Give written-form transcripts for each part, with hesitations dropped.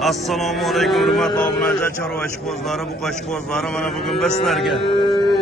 Assalomu alaykum hurmatli obunachilar, chorva ishqibozlari, buqa ishqibozlari. Mana bugun biz sizlarga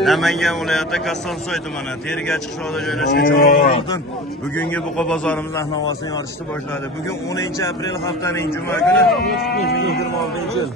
Namangan viloyati Kosonsoy tumani Tergachi qishlog'ida joylashgan Chorva oltin bugungi buqa bozorimiz ahnovasini yorishni boshladi. Bugun 10-aprel haftaning juma kuni 2026-yil.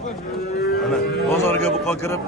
Mana bozorga buqa kirib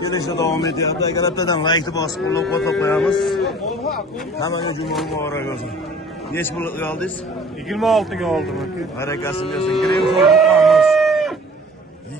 kelishda davom etyapti. Agar bittadan like bosib qo'llab qo'yamiz. Hammaga juma muborak bo'lsin. Necha pul oldingiz? 26 ga oldim aka. Barakasi bersin. Greenford buqamiz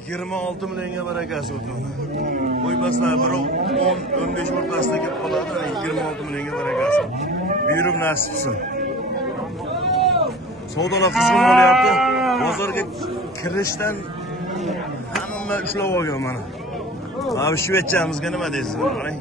26 millionga barakasi o'tdi. Qo'ybaslar 10-15 o'rtasida kelib qoladi. 26 millionga barakasi. Buyurib nasibsin. Savdolar qizg'in bo'lyapti. Bozorga kirishdan hamma ushlab olgan mana. Mana shvetsiyamizga nima deysiz? Qarang.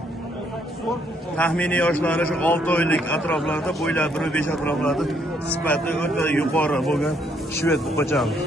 Taxminiy yoshlari shu 6 oylik atroflarda, bo'ylari 1.5 atroflarda sifati o'ta yuqori bo'lgan shved buqachamiz.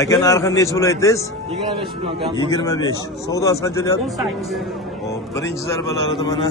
Aka narxini necha pul aytdingiz? 25 million. 25. Savdosi qanchalyapti? 18. Hop, birinchi zarbalarida mana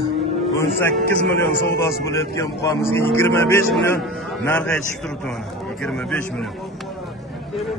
18 million savdosi bo'layotgan buqamizga 25 million narx aytishib turibdi mana. 25 million.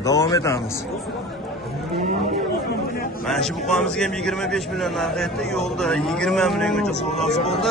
Davom etamiz. Mana shu buqamizga ham 25 million narx aytdi. Yo'lda 20 milliongacha savdosi bo'ldi.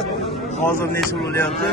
Hozir necha bo'lyapti?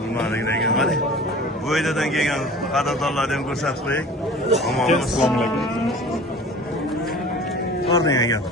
Bilmadim degan. Mana bu yerdan kelgan qadrdonlarni ham ko'rsatib qo'ying. Omonmiz. O'rning ekan.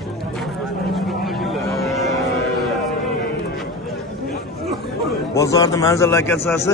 Bozorning manzil lokatsiyasi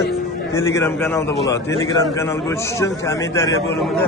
Telegram kanalida bo'ladi. Telegram kanalga o'tish uchun kommentariya bo'limida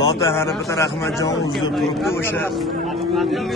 Lota harfida Rahmatjon uzib turibdi. O'sha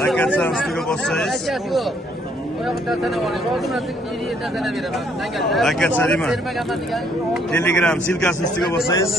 lokatsiyani ustiga bossangiz lokatsiya deyman. Telegram silkasi ustiga bossangiz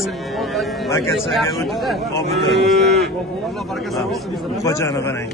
lokatsiyaga o'tib obuna bo'lasiz. Qo'chani qarang.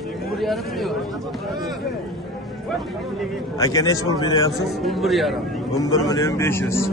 Aka necha pul beryapsiz? 11 million 500.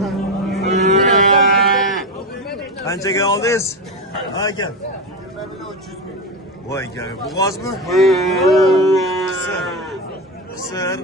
Qanchaga oldingiz? Aka. Voy aka, bu g'ozmi? Qisir.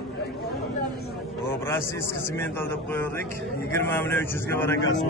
Hop, rossiyskiy semental deb qo'ydik. 20 million 300 ga barakasi.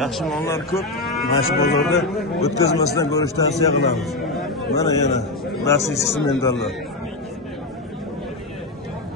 Yaxshi mollar ko'p. Mana shu bozorda o'tkazmasdan ko'rishni tavsiya qilamiz. Mana yana rossiyskiy sementallar.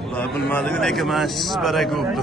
Ular bilmadim lekin mana shu baraka bo'libdi.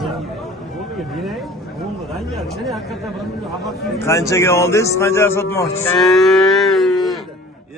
Qanchaga oldingiz? Qanchaga sotmoqchisiz?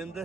Endi.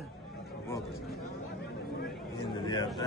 Endi deyapti.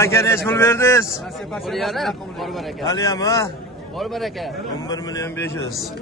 Aka necha pul verdingiz? Haliyam ha? 11 million 500.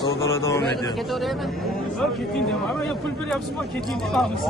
Savdolar davom etyapti. Keting deyman. Ama ya pul beryapsizmi? Keting deyapmiz.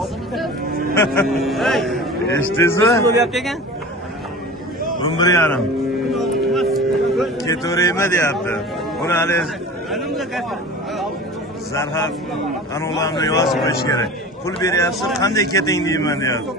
Eshitdingizmi? Bo'lyapti ekan. 11,5. Ketaveraymi deyapti. Buni hali zarhaf anolarni yozib qo'yish kerak. Pul beryapsiz, qanday keting deyman deyapti.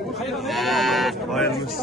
Qo'yamiz.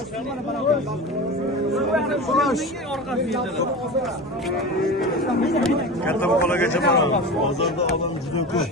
Katta buqalargacha boramiz. Bozorda odam juda ko'p.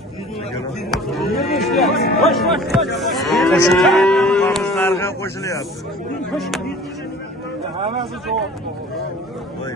Buqamiz narxi qo'shilyapti. Hammasi javob. Voy,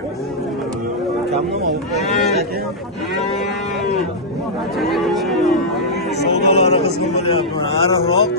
savdolari qizg'in bo'lyapti. Ariqroq,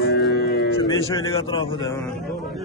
shu 5 oylik atrofida mana.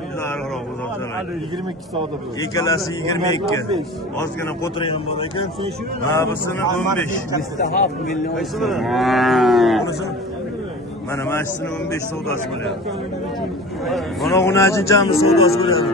Juda ariqroq bozorlar. 22 savdo bo'ldi. Ikkalasi 22. Ozgina qo'tiri ham bor ekan. Nabisini 15. Qaysi biri? Bunisi. Mana masini 15 savdosi bo'lyapti. Mana unajinchamiz savdosi bo'lyapti.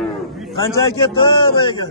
Qancha ketdi boyaga?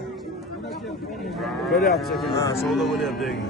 Bo'lyapti. Ha, savdo bo'lyapti ekan.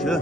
Shu.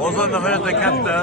Bozor nihoyatda katta.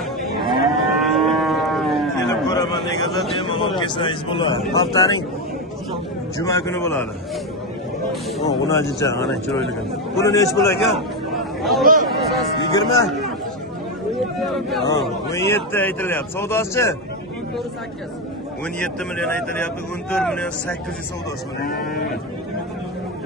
Kelib ko'raman deganlar bemalol kelsangiz bo'ladi. Haftaning juma kuni bo'ladi. Buni ajincha, qarang chiroyli. Buni necha pul ekan? 20. 17 aytilyapti. Savdosi-chi? 17 million aytilyapti. 14 million 800 savdosi bilan.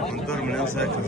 14 million 800.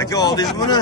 Aka oldingiz buni?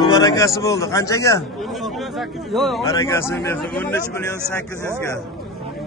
Bu barakasi bo'ldi. Qanchaga? Barakasini berdi 13 million 800 ga.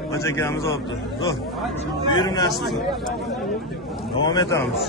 Hoca akamiz olibdi. Zo'r. Buyurmasiz. Davom etamiz.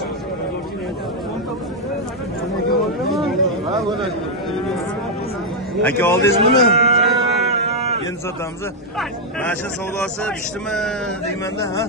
Aka oldingiz buni? Endi sotamiz. Mana shu savdosi pishdimi deymanda, ha?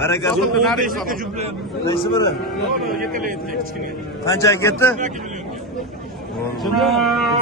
Barakasi. Qaysi biri? Qancha ketdi?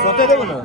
Sotadi buni.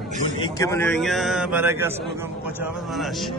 2 millionga barakasi bo'lgan bu qochamiz mana shu.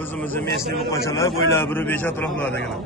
O'zimizning mesli bu qochalar bo'ylab 1.5 atroflardagina.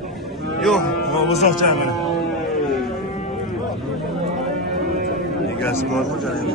Yo'q, bu uzoqcha mana. Egasi bor xo'jalik.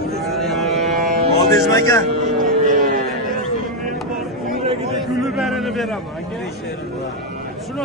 Oldingizmi aka? Gülü berini beraman. Şuna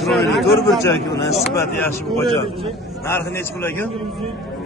Chiroyli to'r burchak bilan sifati yaxshi bu qocha. Narxi necha pul aka?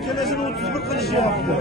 Kelesini 31 qilishyapti.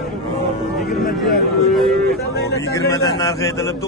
20 dan narxi aytilibdi,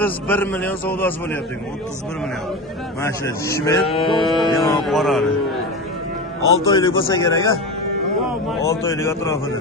31 million savdosi bo'lyapti. 31 million. Mana shu shved, yana qorani. 6 oylik bo'lsa kerak, a? 6 oylik atrofida.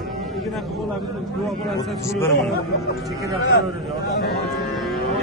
31 million.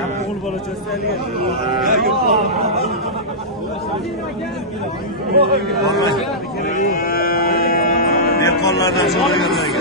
O'g'il bola chastalik. Dehqonlardan so'raganlarga.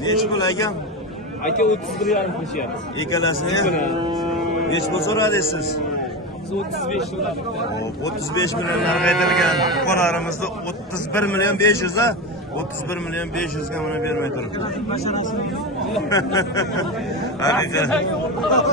Necha pul aka? Aka 31,5 qilishyapti. Ikkalasini necha pul so'radingiz siz? 35 yillar. 35 million narx aytilgan. Qorarimizda 31 million 500 da 31 million 500 ga mana bermay turibdi. Haqiqat.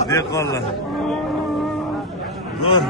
Dehqonlar. Zo'r.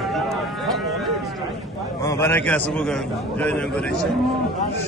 Mana barakasi bo'lgan joydan ko'raychi.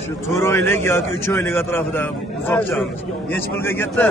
Shu 4 oylik yoki 3 oylik atrofida uzoqchamiz. Necha pulga ketdi?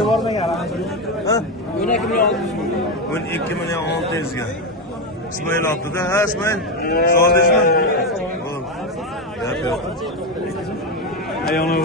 Ha? 12 million. 12 million 600 ga. İsmail altında. Ha İsmail? Soldizmi? Oğlum. Yapıyor.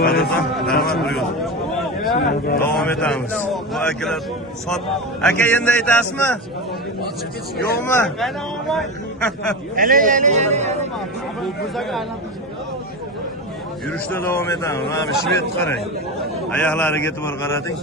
Hadi rahmat buyur. Devam etamiz. Bu akalar sot. Aka endi aytasizmi? Yo'qmi? Yurishda davom etamiz. Mana bu shved qarang. Oyoqlari ketib bor qarading.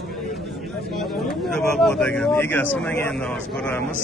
Juda baquvvat ekan. Egasi menga endi hozir ko'ramiz.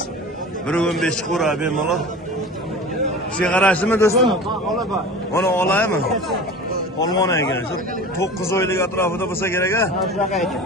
1.15 qura bemalol. Shu qarashdimi do'stim? Ona olaymi? Polvon ekan. Shu 9 oylik atrofida bo'lsa kerak a? Shunaqa ekan.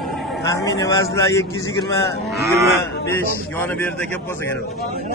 Taxminiy vaznlar 220-25 yoni berida kelib qolsa kerak.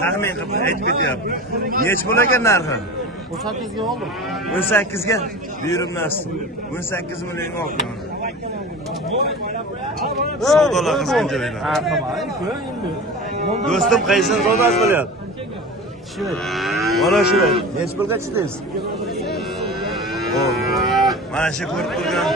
Taxmin qilib aytib ketyapti. Nech pul ekan narxi? 18 ga oldim. 18 ga buyuribmiz. 18 million oldi. Savdolar qizg'in joylar. Ha, tamam. Do'stim qaysini savdosi bo'lyapti? Shved. Mana shu. Nech pulga chiqdingiz? Mana shu ko'rib turgan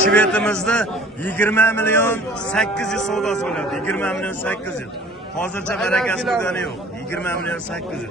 shvedimizda 20 million 800 savdosi bo'lyapti. 20 million 800. Hozircha barakasi bo'lgani yo'q. 20 million 800.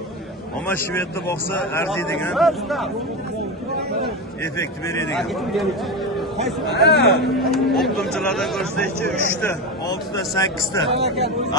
Ammo shvedda boqsa arziydigan, effekt beradigan. Optimchilardan ko'rsataychi 3 ta, 6 ta, 8 ta.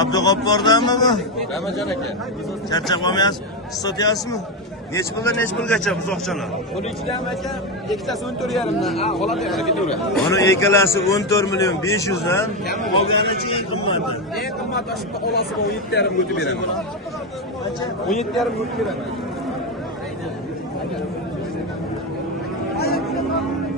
Abdug'offordanmi bu? Ramajon aka. Charchab qolmayapsiz? Sotyapsizmi? Nech pulgacha buzoqchalar? Buni ichidan aka ikkitasi 14,5 dan. Ha, qoladi ketaveradi. Buni ikkalasi 14 million 500 dan. Qolganichi eng qimmati. Eng qimmati shu olasiga 17,5 o'tib beraman. 17,5 o'tib beraman.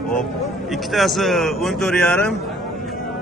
Hop, ikkitasi 14,5.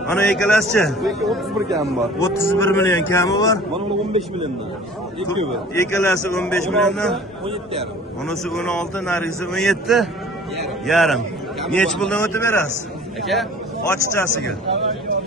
Mana ikkalasichi? 31 kam bor. 31 million kami bor. Mana 15 milliondan. Ikkovi. Ikkalasi 15 milliondan. 17,5. Bunisi 16, nargisi 17. Yarim. Nech puldan o'tib berasiz? Aka, Ochiqchasiga.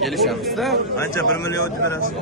kelishamizda Qancha 1 million o'tib berasiz?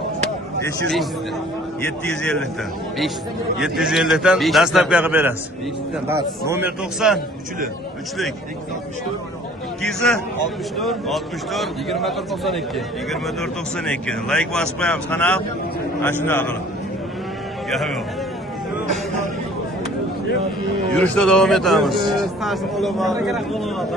500 dan. 750 dan. 500. 750 dan dastlabki qilib berasiz. 500 dan bas. Nomer 90, uchlik. 200 64 24,92. 2492. Like bosib qo'yamiz kanal. Mana shunday qilib. Yo'q. Yurishda davom etamiz.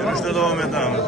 Yurishda davom etamiz.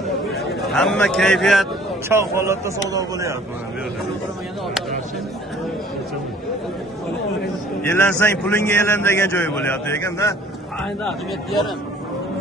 Hamma kayfiyat choq holatda savdo bo'lyapti mana bu yerda. Yelansang pulingga yelan degan joyi bo'lyapti ekanda. Aynen.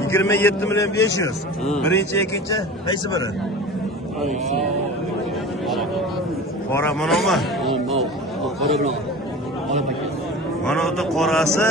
27 million 500. Birinchi, ikkinchi qaysi biri? Qora manoma. Mana bu qorasi.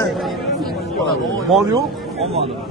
Mol yok.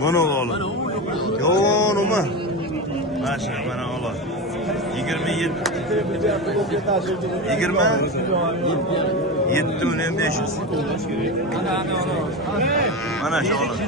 Mana olib. Yo, nima? Mana mana olib. 27 million 500. Mana shu olib.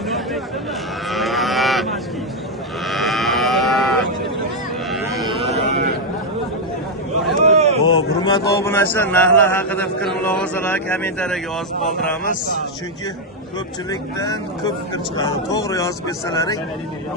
Hurmatli obunachilar, narxlar haqida fikr mulohazalar kommentariyaga yozib qoldiramiz. Chunki ko'pchilikdan ko'p fikr chiqadi. To'g'ri yozib bersalaring,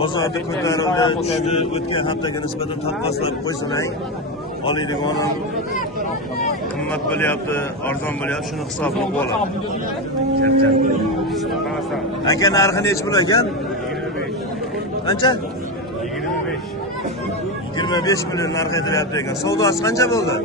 bozorda ko'tarildi, tushdi, o'tgan haftaga nisbatan taqqoslab qo'ysalaring, oladiganim qimmat bo'lyapti, arzon bo'lyapti, shuni hisoblab oladi. Aka narxi nech pul ekan? Qancha? 25 million narx aytilyapti ekan. Savdosi qancha bo'ldi?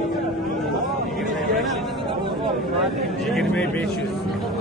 2500.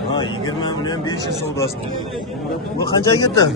Ha, 20 million 500 savdosi bo'ldi. Bu qancha ketdi?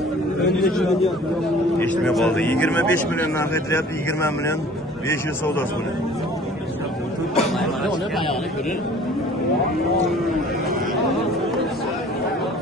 15 milyon. Eshitmay qoldi. 25 million narx aytilyapti, 20 million 500 savdosi bo'ldi.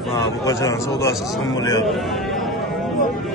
Ha, bu qachon savdosi qisqim bo'lyapti.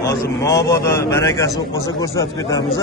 Hozir mabodo barakasi bo'lsa ko'rsatib ketamiz.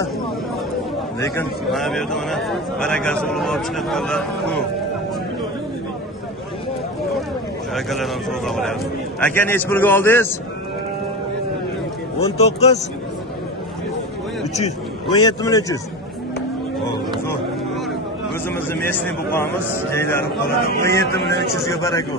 Lekin mana bu yerda mana barakasi bo'lib olib chiqadilar. Akalar ham savdo qilyapti. Aka nech pulga oldingiz? 19 300 17 million 300. Zo'r. O'zimizni mesni buqamiz, joylari qoladi. 17 million 300 ga baraka.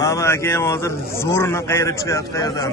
Mana aka ham hozir zo'rini qayirib chiqyapti qayerdan.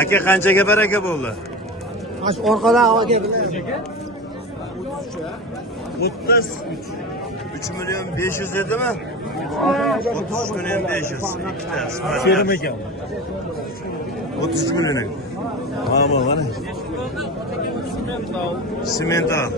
Aka qanchaga baraka bo'ldi? Aş orqadan aka. 30 3 million 500 dedimi? 33 million 500. İkkitasi. Serim ekan. 33 million. Mana. Simental.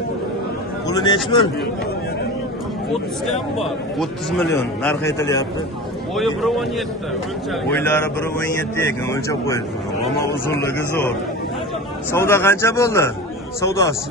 Puli nech pul? 30 kam bor. 30 million narx aytilyapti. Bo'yi 1.17. Bo'ylari 1.17 ekan, o'lchab qo'ydi. Ama uzunligi zo'r. Savdo qancha bo'ldi? Savdosi.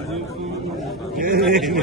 25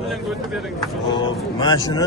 million o'tib bering. Hop, mana shuni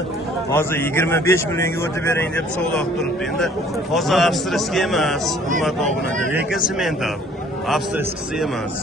hozir 25 millionga o'tib bering deb savdo qilib turibdi. Endi hozir avstriyskiy emas, hurmatli obunachilar, lekin simental. Avstriyskisi emas.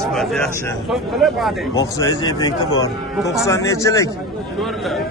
Sifat yaxshi. Boqsangiz effekti bor. 90 nechilik?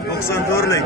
94lik.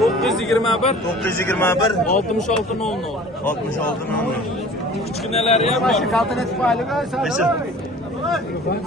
921 921 921 6600. 6600. Kichkinalari ham bor. Neyse.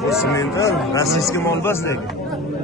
Bu simental, rossiyskiy molbas lekin.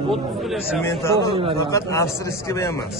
30 million. Simental faqat avstriyskiy emas.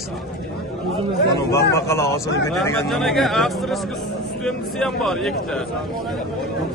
Buni baqbaqalar osilib ketadigan. Janaga avstriyskiy sistemisi ham bor, ikkita.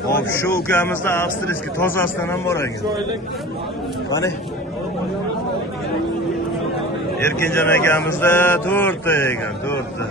Hop, shu ukamizda avstriyskiy tozasidan ham bor ekan. Mana Erkinjon akamizda 4 ta ekan, 4 ta.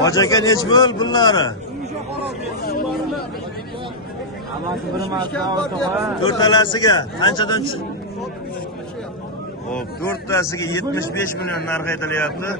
Hoji aka nech pul pullari? 4 talasiga qanchadan tushdi? Hop, 4 tasiga 75 million narx aytilyapti.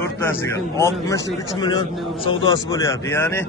4 tasiga 63 million savdosi bo'lyapti. Ya'ni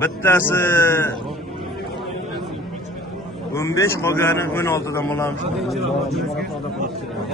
bittasi 15, qolgani 16 dan bo'lamiz.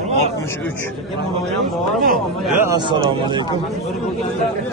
63. Ya, assalomu alaykum.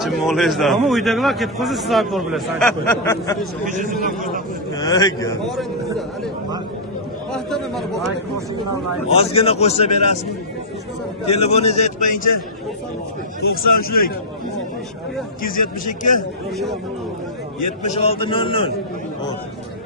Kim bo'lingizlar? Ama uydagilar ketqo'zi sizlar bor bilasan. Ozgina qo'shsa berasizmi? Telefoningizni aytib qo'yingchi. 90 shlik. 272 7600. Hop.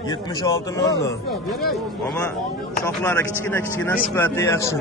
7600. Ama shoxlari kichkina sifati yaxshi.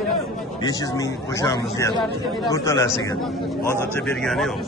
500 ming qo'shamiz deyapti. To'rtalasiga. Hozircha bergani yo'q.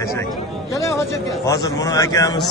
Yashang. Hozir buni akamiz.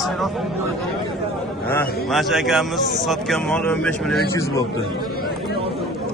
Ha, Mash akamiz sotgan mol 15 million 200 bo'pti.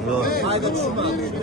Yo'q.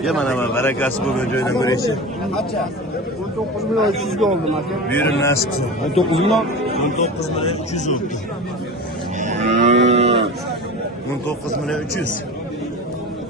Ya mana barakasi bo'lgan joydan ko'raychi. 19 milyon 300 ga oldim aka. Buyurun nasib qilsin. 19 milyon 19 million 300 oldu. 19 million 300.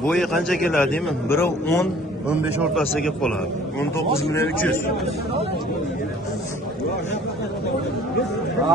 Boyu qancha keladi deymi? Biri 10, 15 o'rtasida kelib qoladi. 19 million 300.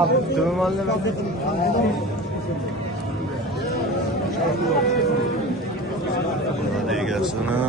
Abi, tümmanlar. Hadi egasini.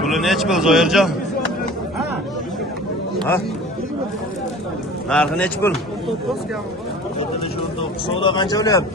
Puli nechi pul Zoirjon? Ha? Narxi nechi pul? 19. Savdo qancha bo'lyapti?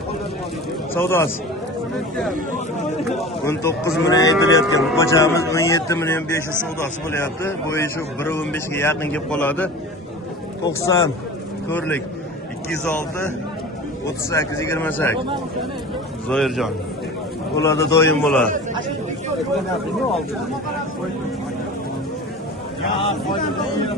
Savdosi 19 million aytilyapti. Qo'chamiz 17 million 500 savdosi bo'lyapti. Bo'yi shu 1.15 ga yaqin kelib qoladi. 90 ko'rlik 206 38 28. Zoirjon. Bo'ladi doim bo'ladi.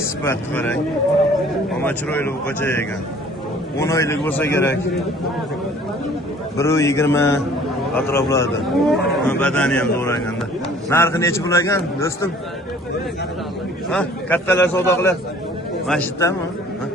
Sifat qarang. Mana chiroyli bu qo'cha ekan. 10 oylik bo'lsa kerak. 1.20 atroflarda. Badani ham zo'raganda. Narxi nechi pul ekan, do'stim? Ha, kattalar savdo qiladi. Masjiddami? Ha?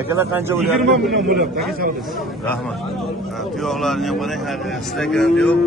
Akalar qancha bo'lyapti? 20 million bo'lyapti aka savdosi. Rahmat. Tuyoqlarni ham qarang, istagan yo'q.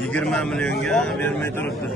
20 millionga bermay turibdi.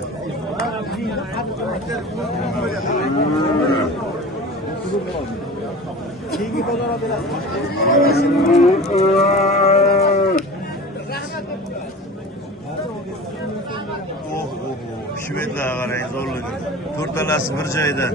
Shvedlar qarang zo'rligi. To'rtalasi bir joyda.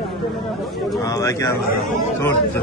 Ha, akamiz to'rtta.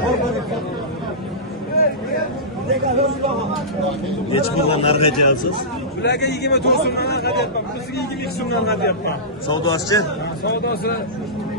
Nechi puldan narx aytyapsiz? Bularga 24 so'mdan narx aytyapman. Bunisiga 22 so'mdan narx aytyapman. Savdosi-chi? Savdosi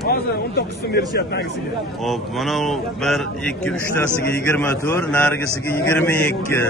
hozir 19 so'm berishyapti nargisiga. Hop, mana u 1, 2, 3 tasiga 24, nargisiga 22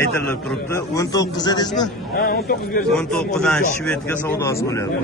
aytilib turibdi. 19 dedingizmi? Ha, 19 berishyapti. 19 dan shvedga savdosi bo'lyapti.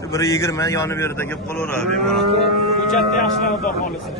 Shu 1.20 yonib yerda kelib qolaveradi bemalol. Ko'chatda yaxshiroq xudo xolisa.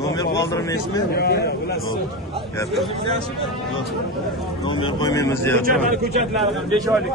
Nomer qoldirmaysizmi? Gapir. Nomer qo'ymaymiz deyapti. Ko'chatlaridan 5 oylik.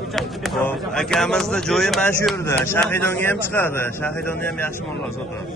Ko'chatchi 5 oylik. Hop, akamizni joyi mana shu yerda. Shahidonga ham chiqadi. Shahidonda ham yaxshi mollar sotadi.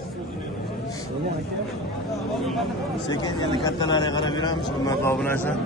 Sekin endi kattalarga qarab yuramiz, hurmatli obunachilar.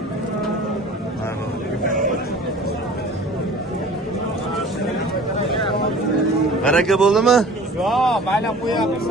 Baraka bo'ldimi? Yo'q, baylab qo'yapmiz.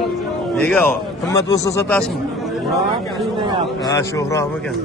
Nega? Qimmat bo'lsa sotasizmi? Ha, sho'xroq ekan.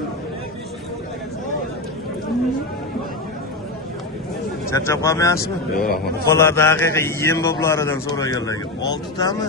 Charchab qolmayapsizmi? Yo'q, rahmat. Qo'llarda haqiqiy yem boblaridan so'raganlarga 6 tami?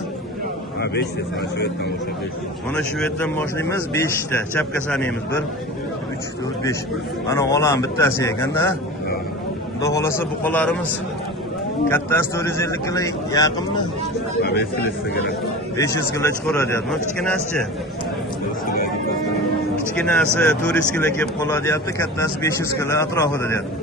Ha, 5 ta, mana shu yerdan o'sha 5. Mana shu yerdan boshlaymiz 5 ta. Chapga sanaymiz 1 3 4 5. Mana olam bittasi ekanda. Xudo xolasa bu qo'larimiz kattasi 450 kilo yaqinmi? Ha, 5 kilo keladi. 500 kilo chiqaradi deyapti. Kichkinasi-chi? Kichkinasi 400 kilo kelib qoladi deyapti, kattasi 500 kilo atrofida deyapti.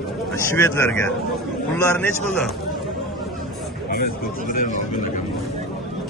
Shvedlarga. Pullari nech bo'ldi? Biz 31 ham bo'lgan.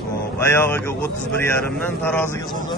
Hop, oyog'iga 31,5 dan taroziga savdo.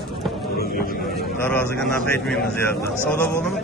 Taroziga narx aytmaymiz deyapti. Savdo bo'ldimi?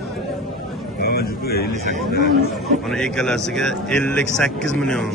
Mana jupu 58. Buni ekalasiga 58 million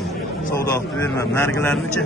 savdo qilib bermam. Nargilarni-chi?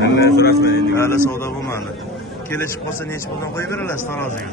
Narlar so'rasman endi. Hali savdo bo'lmadi. Kelishib qolsa necha puldan qo'yib berasiz taroziga?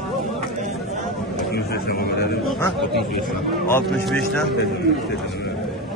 65 dan bo'ladi. Ha? 65 dan. 65 dan.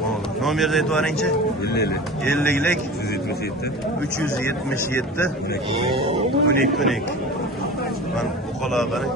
Hop, nomerni aytib yuboring-chi? 50. 50lik 377. 377 12. Mana bu qo'lga qarang.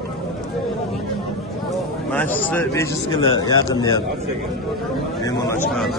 Mashisi 500 kilo yaqin deyapti. Bemalol chiqadi.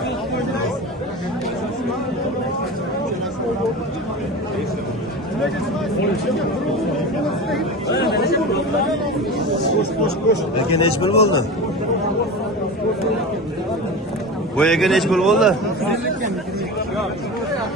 Lekin nech pul bo'ldi? Boyaga nech pul bo'ldi?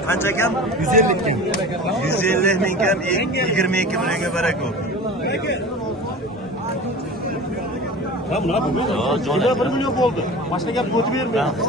Qancha kam? 150 kam. 150 ming kam 22 millionga barak bo'ldi. Juda 1 million bo'ldi. Boshqa gap o'tib bermaydi.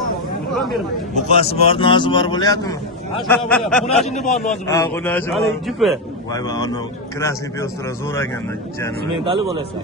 O'tib bermaydi. Buqasi bor, nozi bor bo'lyaptimi? Ha, shunday bo'lyapti. Xunajini bor, nozi bor. Ha, xunaji bor. Hali jupi. Voy va, onu krasniy piyostra zo'r ekanda, janim. Simentali bo'lasa.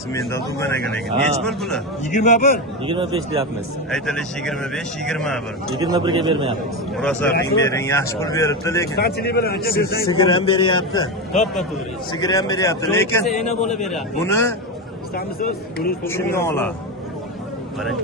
Simental turgan ekan lekin. Nech pul bular? 21. 25 deyapmiz. Aytilishi 25, 21. 21 ga bermayapmiz. Murosabing bering, yaxshi pul beribdi lekin. Qanchalik bilan aka bersangiz? Sigir ham beryapti. To'ppa to'g'ri. Sigir ham beryapti lekin ena bo'lib beryapti. buni Istamisiz? shundan oladi. Qarang.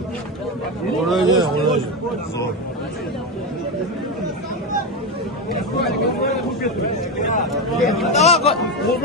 Zo'r.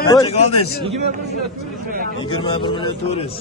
Qanchaga oldingiz? 21 million 400.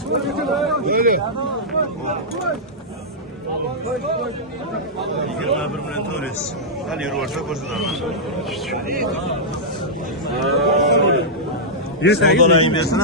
Yigirma bir million 400. Hali yuraversa ko'rsataman. Savdolaying bersin.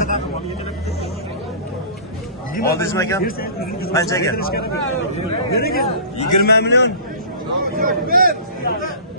Oldingizmi akam? Qanchaga? 20 million.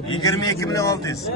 22 million 600.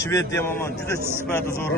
Shvedya momon juda sifati zo'r.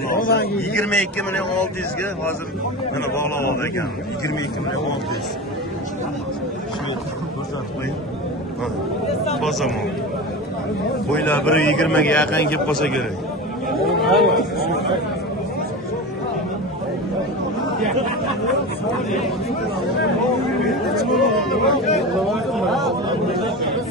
22 million 600 ga hozir mana bog'lab oldi ekan. 22 million 600. Shved ko'rsatib qo'ying. Bozaman. Bo'ylar 1.20 ga yaqin kelib qolsa kerak.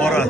Qora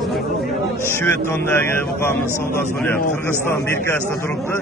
Shvedondagi buqamiz savdosi bo'lyapti. Qirg'iziston birkasida turibdi.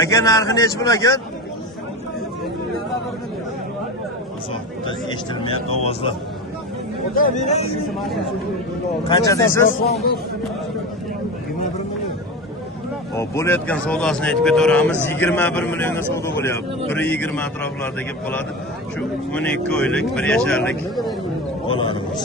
Aka narxi nech pul ekan? Uzoqda eshitilmayapti ovozlar. Qancha deysiz? Hop, bo'layotgan savdosini aytib ketaveramiz. 21 millionga savdo bo'lyapti. 1.20 atroflarida kelib qoladi. Shu 12 oylik, 1 yasharlik qolarimiz.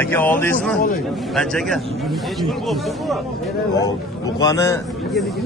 Aka oldingizmi? Qanchaga? Buqani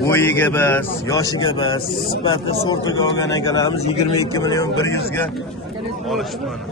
bo'yiga bas, yoshiga bas, sifati sortiga olgan akalarimiz 22 million 100 ga olishdi mana.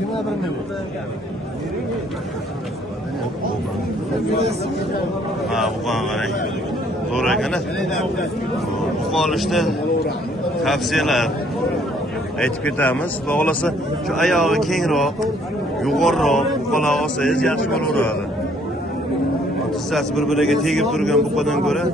21 million. Ha, buqani qarang. Zo'r ekan-a. Bu olishda tavsiyalar aytib ketamiz. Bog'lasa shu oyog'i kengroq, yuqoriroq buqalar olsangiz yaxshi bo'laveradi. Tissasi bir-biriga tegib turgan buqadan ko'ra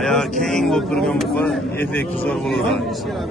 oyog'i keng bo'lib turgan buqa effekti zo'r bo'laveradi.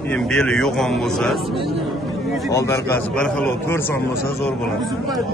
Keyin beli yo'g'on bo'lsa, old orqasi bir xil 4 son bo'lsa zo'r bo'ladi.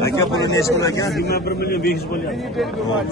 Aka puli nech pul ekan? 21 million 500 bo'lyapti.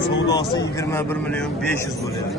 Savdosi 21 million 500 bo'lyapti.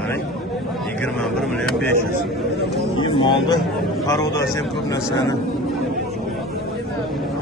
Qarang, 21 million 500. Molda qarovdasi ham ko'p narsani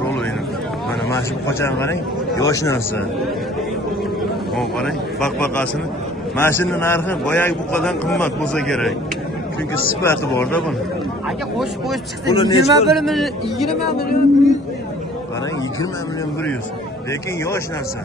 rol o'ynaydi. Mana shu qochani qarang, yosh narsa. Mana qarang, baqbaqasini. Mashina narxi boyagi buqadan qimmat bo'lsa kerak. Chunki sifati bor-da buni. Aka qo'shib chiqdi. 21 million 20 million 100. Qarang, 20 million 100. Lekin yosh narsa.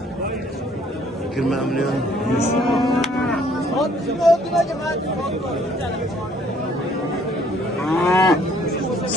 20 million 100.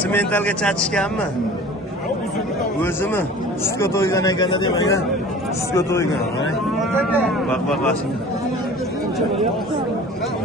Simentalga chatishganmi? O'zimi sutga to'ygan ekanda demagan. Sutga to'ygan. Baqbaqasini.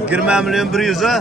20 million 100 a?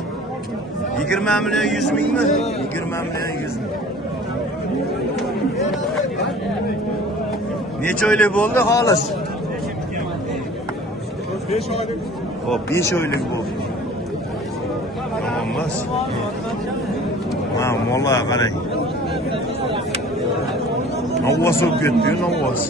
20 million 100 mingmi? 20 million 100 ming. Necha oylik bo'ldi xolos? 5 oylik. Hop, 5 oylik bo'ldi. Tamam emas. Ha, mollar qarang. Navvos olib ketdi, navvos.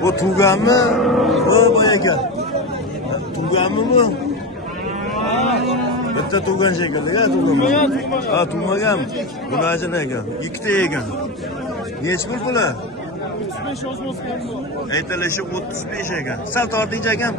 Bu tug'anmi? O, boy ekan. Tug'anmi bu? Bitta tug'an shekilli, ya tug'anmi? Ha, tug'magan. Buni ajin ekan. Ikkita ekan. Nech pul bular? 35 o'zimiz qo'yamiz. Aytilishi 35 ekan. Sal tortincha ekan.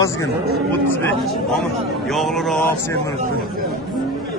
Ozgina 35. Ammo yog'liroq semiribdi.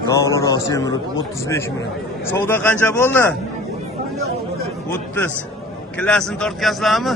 Yog'liroq semiribdi 35 million. Savdo qancha bo'ldi? 30. Klasini tortgansizlarmi?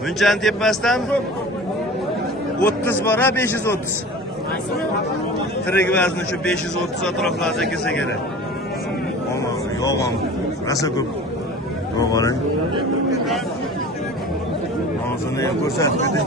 Bunchani tepasdami? 30 bor, 530. Tirik vazni shu 530 atroflarida kelsa kerak. Yog'on, rosa ko'p. Qarang. Ağzını ham ko'rsatdi.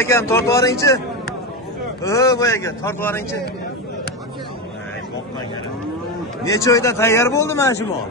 Akam tortib yuboringchi. Voy aka, tortib yuboringchi. Necha oyda tayyor bo'ldi mana shu mol?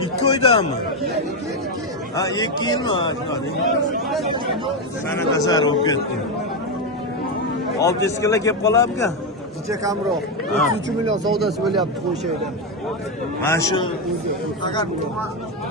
2 oydanmi? Ha, 2 yilmi? Sana tasar bo'lib ketdi. 600 kilo kelib qolarmi? Kecha kamroq. 33 million savdosi bo'lyapti o'sha yerda. Mana shu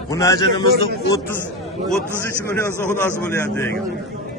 Bunajinimizda 33 million savdosi bo'lyapti ekan.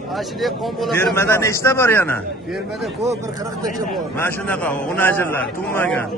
Mana shu dehqon bo'ladi. Fermada nechta bor yana? Fermada ko'p, bir 40 tacha bor. Mana shunaqa Bunajinlar tumagan.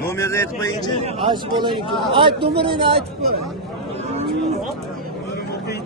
Nomerni aytib qo'yingchi. Aytib bo'laylik. Ayt nomerini aytib qo'y.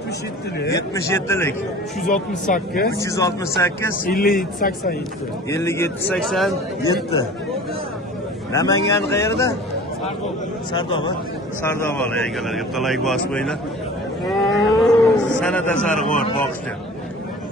77lik. 368 368 57 87. 57 87. Namangan qayerda? Sardoba. Sardoba egalariga talay bosib qo'yinglar. San'at asari qo'yib boqishdi.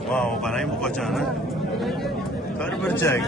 Vau, qarang bu qochani. Bir-birchak.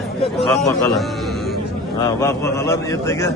Baqbaqalar. Ha, baqbaqalar ertaga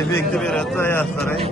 effekti beradi, oyoq qarang.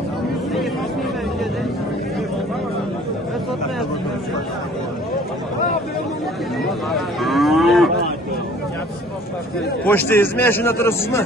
Qo'shdingizmi, shunda turibsizmi?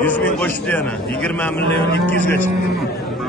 100 ming qo'shdi yana. 20 million 200 ga chiqdi.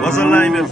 Bozorlaymiz.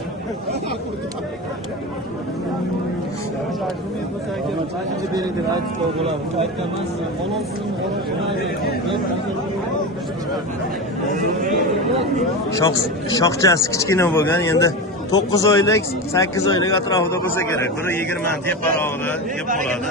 Shoxchasi kichkina bo'lgan, endi 9 oylik, 8 oylik atrofida bo'lsa kerak. Biri 20 teparog'ida yeb qoladi.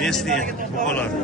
Nesli qoladi.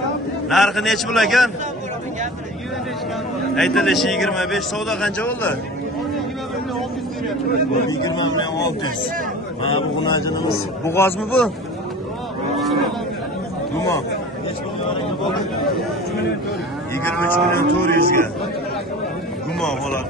Narxi nech pul ekan? Aytilishi 25, savdo qancha bo'ldi? 20 million 600. Mana bu Bunajinimiz. Bo'g'ozmi bu? Gumoq. 23 million 400 ga. Gumoq bo'ladi.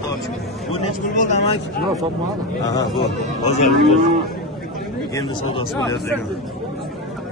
Bu nech pul bo'ldi, amak? Yo'q, sotmadi. Aha, bu bozorlik. Endi savdosi bo'lyapti ekan.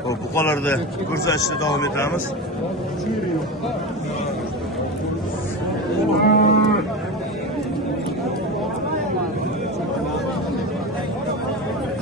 Xo'p, bu qolarda ko'rsatishda davom etamiz.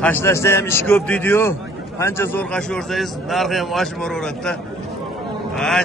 Qashlashda ham ish ko'p deydi-yu. Qancha zo'r qashlarsangiz, narxi ham oshib boraveradi-da. Hay,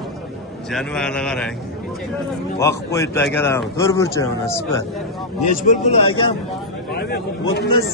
jonivorni qarang. Vaqib qo'yibdi akalarimiz. To'rburcha mana sipa. Nech pul puli akam? 30.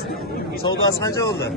Savdosi qancha bo'ldi?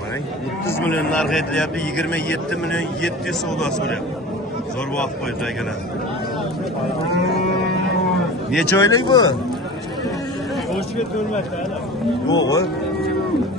Qarang, 30 million narx aytilyapti, 27 million 700 savdosi bo'lyapti. Zo'r vaqib qo'yibdi akalar. Necha oylik bu? Yoshiga to'lmadi hali. Yo'q,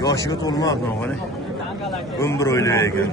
yoshiga to'lmadi, qarang. 11 oylik ekan.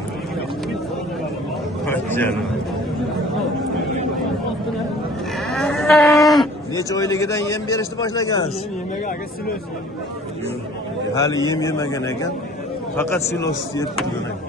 Qo'ychanim. Necha oyligidan yem berishni boshlagansiz? Yemaga aka silos. Hali yem yemagan ekan. Faqat silos yeb turgan ekan.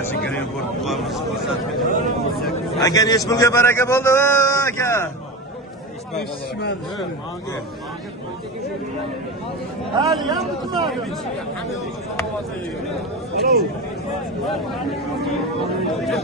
Ashikari qo'rqamiz. Aka nech pulga baraka bo'ldi, aka? Hali ham bitmadi.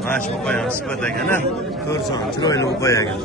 Mana shu qo'yam sifat ekan-a. Ko'rsan, chiroyli qo'y ekan.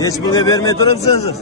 Nech pulga bermay turibsiz siz?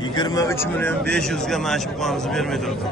$23 million 500 ga mana shu qo'yamizni bermay turibdi.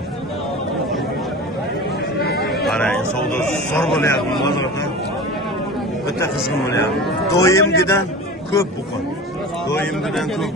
Qarang, savdo zo'r bo'lyapti bozorda. Bitta qizg'in bo'lyapti. Doimgidan ko'p bu qo'y. Doimgidan ko'p.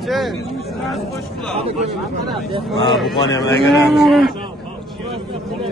Ha, bu qo'yni ham egalamiz.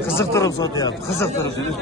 Qiziqtirib sotyapti, qiziqtirib dedi.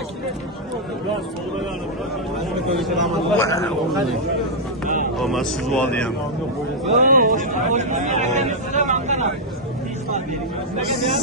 Ama siz oldu ham.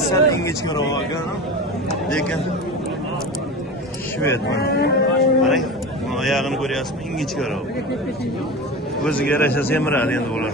Sal ingichkaroq olgan, lekin shved mana. Qarang, oyog'ini ko'ryapsizmi? Ingichkaroq. O'ziga yarasha semiradi endi bular.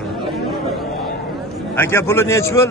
Aka puli nech pul?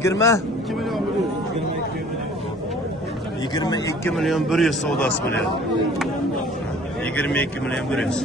20? 22 million 100 savdosi bo'lyapti. 22 million 100.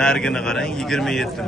Narigini qarang, 27.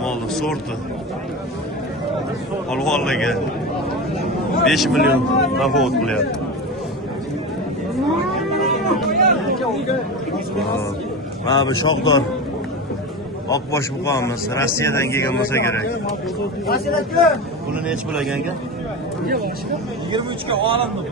Molni sorti. Olg'onligi. 5 million tafovut qilyapti. Mana bu shoqdor oqbosh buqamiz Rossiyadan kelgan bo'lsa kerak. Buni necha pul ekan? 23 ga olamdi.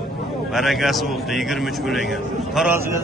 Barakasi bo'ldi 23 million. Taroziga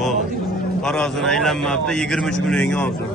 bo'ldi. Tarozini aylanmabdi 23 millionga olsin.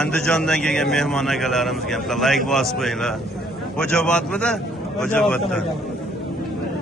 Andijondan kelgan mehmon akalarimizga ham like bosib qo'yinglar. Xo'jobodmidi? Xo'jobodda.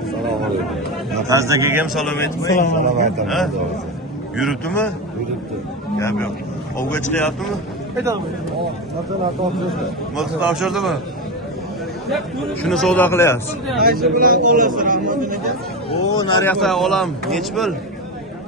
Assalomu alaykum. Tazdakiga ham salom aytib qo'ying. Salom aytaman. Yuribdimi? Yuribdi. Gap yo'q. Ovga chiqyaptimi? Aytaman. Mo'lti topshirdimi? Shuni savdo qilyapsiz. Qaysi bilan qo'llasizlar Rahmatjon aka? O, naryoqda olam. Nech pul?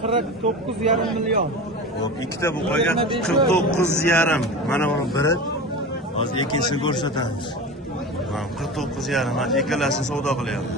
49,5 million. Hop, ikkita buqaga 49,5. Mana buni biri. Hozir ikkinchisini ko'rsatamiz. Mana 49,5. Mana ikkalasini savdo qilyapmiz.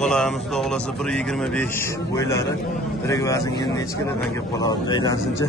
Qolamiz dog'lasa 1.25 bo'ylari. Direkt vaznga necha kilodan kelib qoladi? Aylansinchi.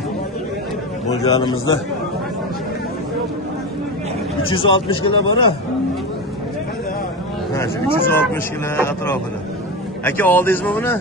Bo'lganimizda 360 kilo bor-a? Ha, 360 kilo atrofida. Aka oldingizmi buni?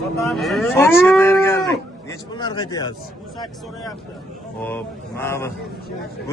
Sotamiz. Sotishga tayyorgarlik. Necha pul narx aytyapsiz? 18 so'rayapti. Hop, mana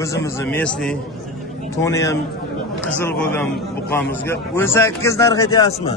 o'zimizni местный toni ham qizil bo'lgan buqamizga 18 narx aytyapsizmi?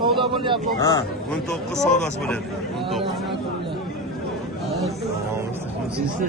Savdo bo'lyapti. Ha, 19 savdosi bo'lyapti. 19.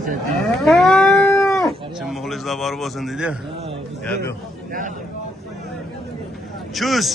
Kim muxlislar bor bo'lsin deydi. Gap yo'q. Chus,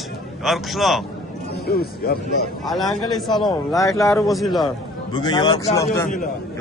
Yorqishloq. Alangalik salom, like'lari bo'lsinglar. Bugun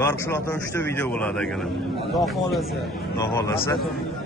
Yorqishloqdan 3 ta video bo'ladi akalar. Xudo xolasa. Xudo xolasa.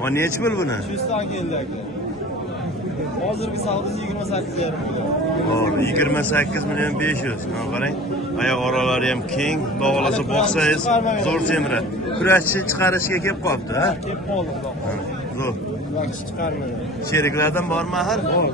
Va necha pul buni? 300 dan keldi aka. Hozirgi savdosi 28,5 million. Hop, 28 million 500. Mana qarang. Oyoq oralari ham keng, xudo xolasa boqsangiz zo'r semira. Kurashchi chiqarishga kelib qolibdi, ha? Kelib qoldi xudo. Zo'r. Kurashchi chiqarmadi. Sheriklardan bormi axir? Bor.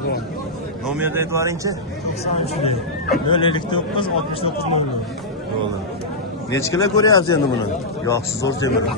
Nomerni aytvaringchi? 059 69 million. Bo'ldi. Necha kilo ko'ryapsiz endi buni? Yo'qsiz zo'r semira.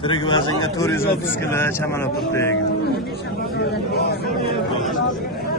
Tirik vaznga 430 kilo chamalab turibdi ekan.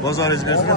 Bozoringiz bersin.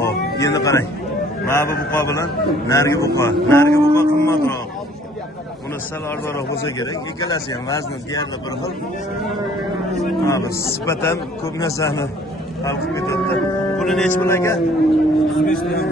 Hop, endi qarang. Mana bu buqa bilan nargi buqa qimmatroq. Buni sal arzonroq bo'lsa kerak. Ikkalasi ham vazni deyarli bir xil. Mana bu sifatan ko'p narsani hal qilib ketadi. Buni necha pul aka? 35 million.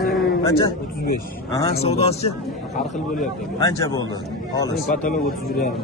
Qancha? 35. Aha, savdosichi? Har xil bo'lyapti. Qancha bo'ldi? Xolis. Patolog 31,5.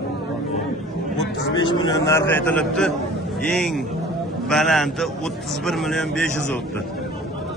35 million narxi aytilibdi. Eng balandi 31 million 500 o'tdi.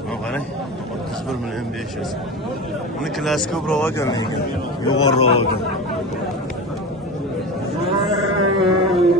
Mana qarang. 31 million 500. Buni klassi ko'proq ekan lekin. Yuqoriroq ekan.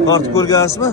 Tortib ko'rgansizmi?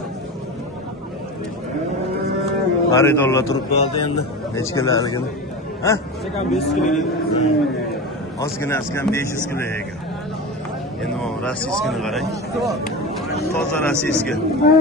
Xaridorlar turib qoldi endi. Necha kiloligini? Ha? 500 kilo. Ozginasi ham 500 kilo ekan. Endi bu rossiyskini qarang. Toza rossiyski.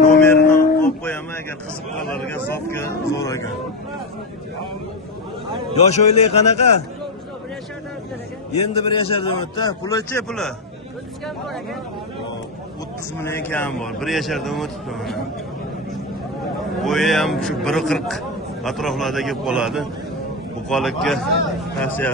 Nomerini olib qo'yaman agar qiziq qoladigan zotga zo'r ekan. Yosh o'ylay qanaqa? Endi bir yashardan o'tdi. Puli-chi puli? 30 million kam bor. Bir yashardan o'tibdi mana. Bo'yi ham shu 1.40 atroflarda kelib qoladi. Buqalikka tavsiya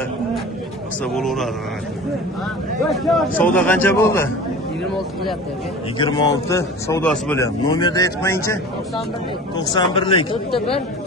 qilsa bo'laveradi mana. Savdo qancha bo'ldi? 26 qilyapti aka. 26 savdosi bo'lyapti. Nomerni aytib qo'yingchi? 91lik.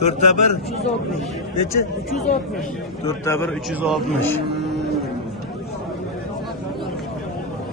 4ta 1 360. Nechi? 360. 4ta 1 360.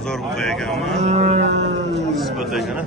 Zo'r buqa ekanmi? Sifat ekan, ha?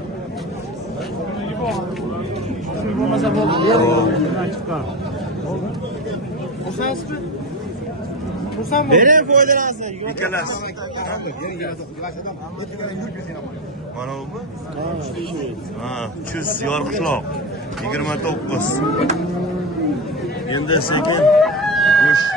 Bo'lmasa bo'ldi. O'sasizmi? O'sam bering foydalansin. Ikkalasi. Mana bu? Ha, Chus Yorqishloq 29. Endi sekin go'sht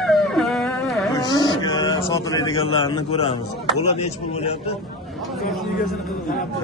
go'shtga sotiladiganlarini ko'ramiz. Bular necha pul bo'lyapti?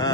Ha.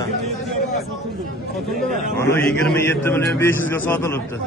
Mana 27 million 500 ga sotilibdi.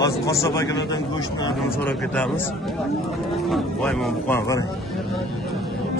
Hozir qassob akalardan go'sht narxini so'rab ketamiz. Voy, men bu qani qarang.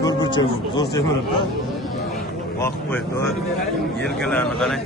To'rtburchak zo'r temiribdi. Vaqt qo'yibdi. Yelkalarni qarang.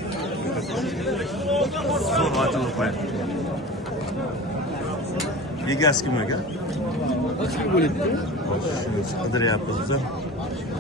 Zo'r ochilib qo'yibdi. Egasi kim aka? Qidiryapmiz biz.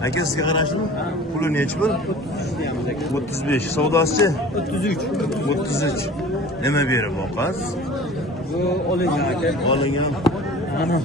Aka sizga qarashmi? Puli nechi pul? 35. Savdosi-chi? 33. Nima berib boqasiz? Bu olingan aka. Olingan. Ana.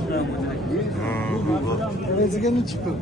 O'ziga nechi pul?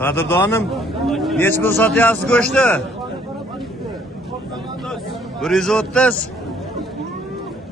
Qadrdonim, necha pul sotyapsiz go'shtni? 130.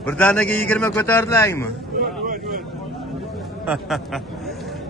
Bir danaga 20 ko'tardilarmi?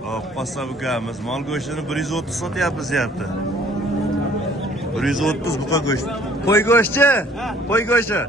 Hop, qassob ukamiz mol go'shtini 130 sotyapmiz deyapti. 130 buqa go'sht. Qo'y go'shti? Qo'y go'shti.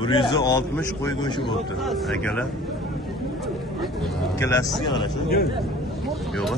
160 qo'y go'shti bo'pti. Akalar. Ikkalasiga qarasam. Yo'q.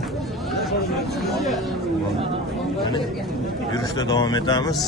Yurishda davom etamiz.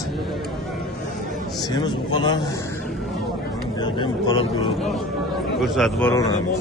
Semiz buqalar. Yo'q, buqalar ko'rsatib boraveramiz.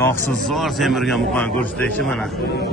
Yog'siz zo'r semirgan buqani ko'rsataychi mana.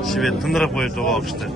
Shved tindirib qo'yibdi boqishda.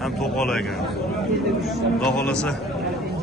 Ham to'qol ekan. Xudo xolasa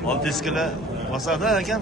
600 kilo bosadi ekan.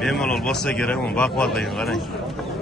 Bemalol bossa kerak, uni baquvvatlaydi, qarang.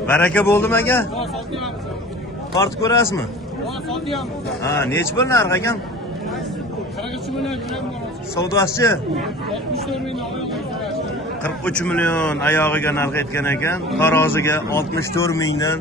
Baraka bo'ldimi aka? Tortib ko'rasizmi? Ha, nechi pul narx ekan? 43 million dirham bor. Savdosi 64 million oyog'iga 43 million oyog'iga narx aytgan ekan. Taroziga 64 mingdan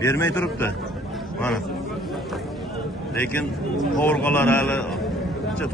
bermay turibdi. Mana. Lekin qovurg'alar hali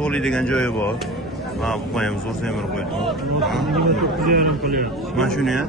to'laydigan joyi bor. Ha, bu qo'yamiz, zo'r semirib qo'ydi. 29.5 qilyapti. Mana shuni ya.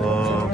Hop.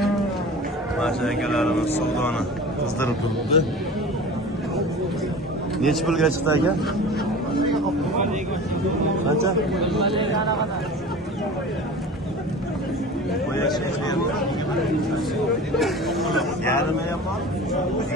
Mana shu akalarimiz savdoni qizdirib turibdi. Necha pulga chiqdi aka? Qancha? Yarimi yapar.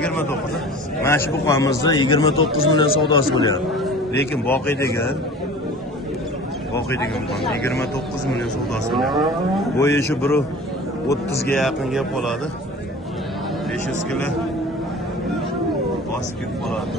29. Mana shu buqamizni 29 million savdosi bo'lyapti. Lekin boqiy degan 29 million savdosi bo'lyapti. Bo'yi shu 30 ga yaqin kelib qoladi. 500 kilo bosib kelib qoladi.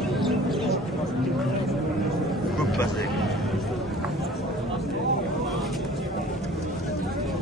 Ko'p pasaydi.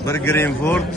Bir Greenford,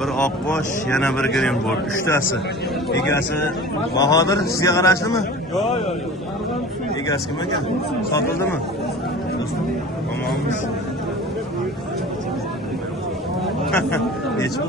bir Oqbosh, yana bir Greenford, uchtasi. Egasi Bahodir sizga qarashdimi? Yo'q. Egasi kim ekan? Sotildimi? Omonmiz. Nechi?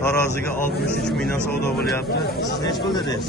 Taroziga 63 million savdo bo'lyapti. Siz nechi pul dedingiz?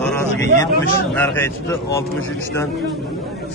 Taroziga 70 narx aytibdi, 63 dan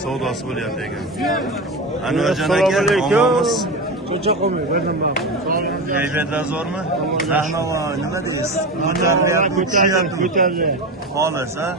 savdosi bo'lyapti ekan. Anvarjon aka, omonmiz. Cho'cha qo'ymay, birdan bor. Kayfiyatlar zo'rmi? Rahmat, nima deysiz? Ko'tarilyapti, Ko'tarildi. xolos, ha?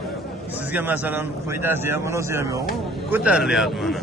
Sizga masalan foydasi ham, bunisi ham yo'qmi? Ko'tarilyapti mana.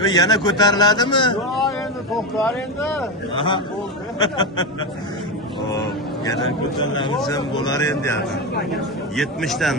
Yo, yana ko'tariladimi? Yo'q, endi to'xtar endi. Aha. Hop, yana ko'tarilamiz ham bo'lar endi deyapti. 70 dan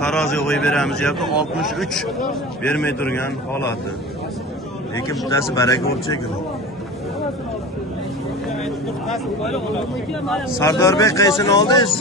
taroziga qo'yib beramiz deyapti, 63 bermay turgan holati. Lekin bittasi baraka bo'lib chekildi. Sardorbek qaysini oldingiz?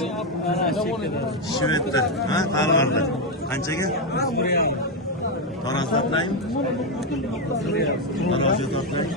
Shvedda, ha, Qarg'arda. Qanchaga? Tarozda totlaymi? Tarozda totlaymi?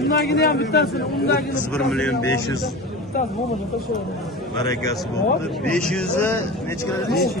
Undagini ham bittasini, undagini 1 million 500 bittasi bo'lmadi, tashladi. barakasi bo'ldi. 500 necha kilo dedingiz?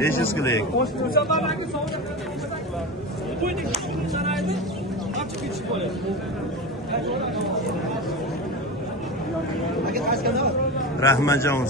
500 kilo ekan. Rahmatjon.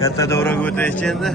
Katta davraga o'taychi endi.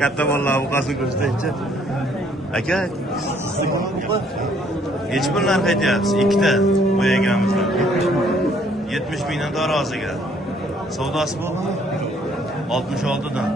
Katta bolalar buqasini ko'rsataychi. Aka, nechi pul narx aytyapsiz? Ikkita qo'yaganmizlar. 70 mingdan taroziga. Savdosi bo'ldimi? 66 dan.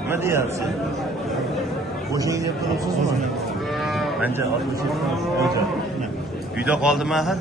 Nima deyapsiz? Qo'shing deb turibsizmi? Qancha 60. Uyda qoldimi axir?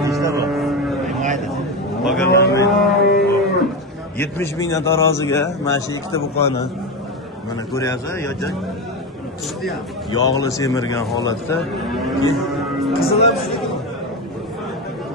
Nechta bor? Bilmaydi. Qolganlarni 70 mingdan taroziga mana shu ikkita buqani mana ko'ryapsiz, yo'q? Yog'li semirgan holatda. Qizil ham shu.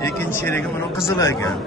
Ikkinchi sherigi buni qizil ekan.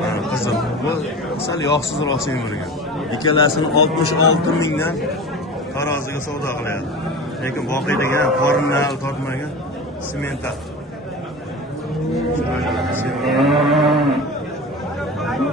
Mana qizil. Bu sal yog'sizroq semirgan. Ikkalasini 66 mingdan taroziga savdo qilyapti. Lekin boqiydigan qorindan tortmagan sementa.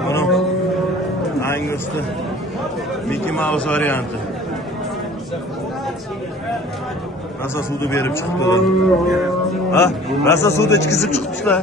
Mana Angus'ta Mickey Mouse varianti. Rasa suvda berib chiqdi. Ha? Rasa suvda chiqizib chiqibdi-da.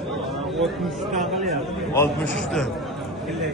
63 ta.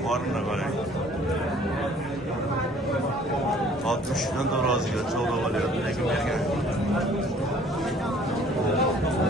Qorinda qarang. 60 dan taroziga savdo qilyapti, lekin bergan.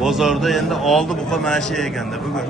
Bozorda endi oldi buqa mana shu ekanda bugun.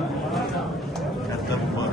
Katta buqa.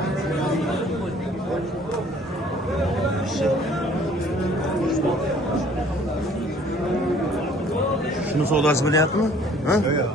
Shuni savdosi bo'lyaptimi? Ha? Yo'q.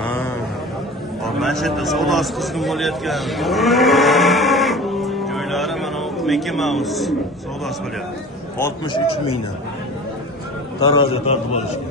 Ha. Mana shu yerda savdosi qizg'in bo'layotgan. Joylari mana Mickey Mouse savdosi bo'lyapti. 63 mingdan. Taroziga tortib olishgan.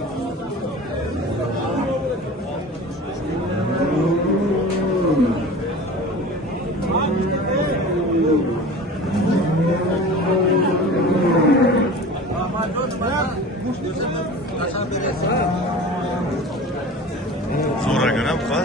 So'ragana buqa?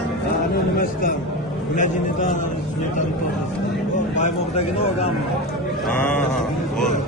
Nimasdan? Bilajinidan sunetan to'g'ri. Maymoqdagini olganmi? Ha, bo'ldi.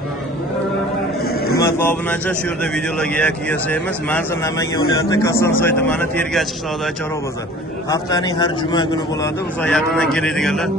Hurmatli obunachilar, shu yerda videolarga yakun yasaymiz. Manzil Namangan viloyati Kosonsoy tumani Tergach qishlog'idagi chorva bozor. Haftaning har juma kuni bo'ladi. Uzoq yaqindan keladiganlar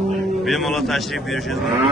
bemalol tashrif buyurishingiz mumkin.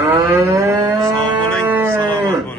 Sog' bo'ling, salomat bo'ling.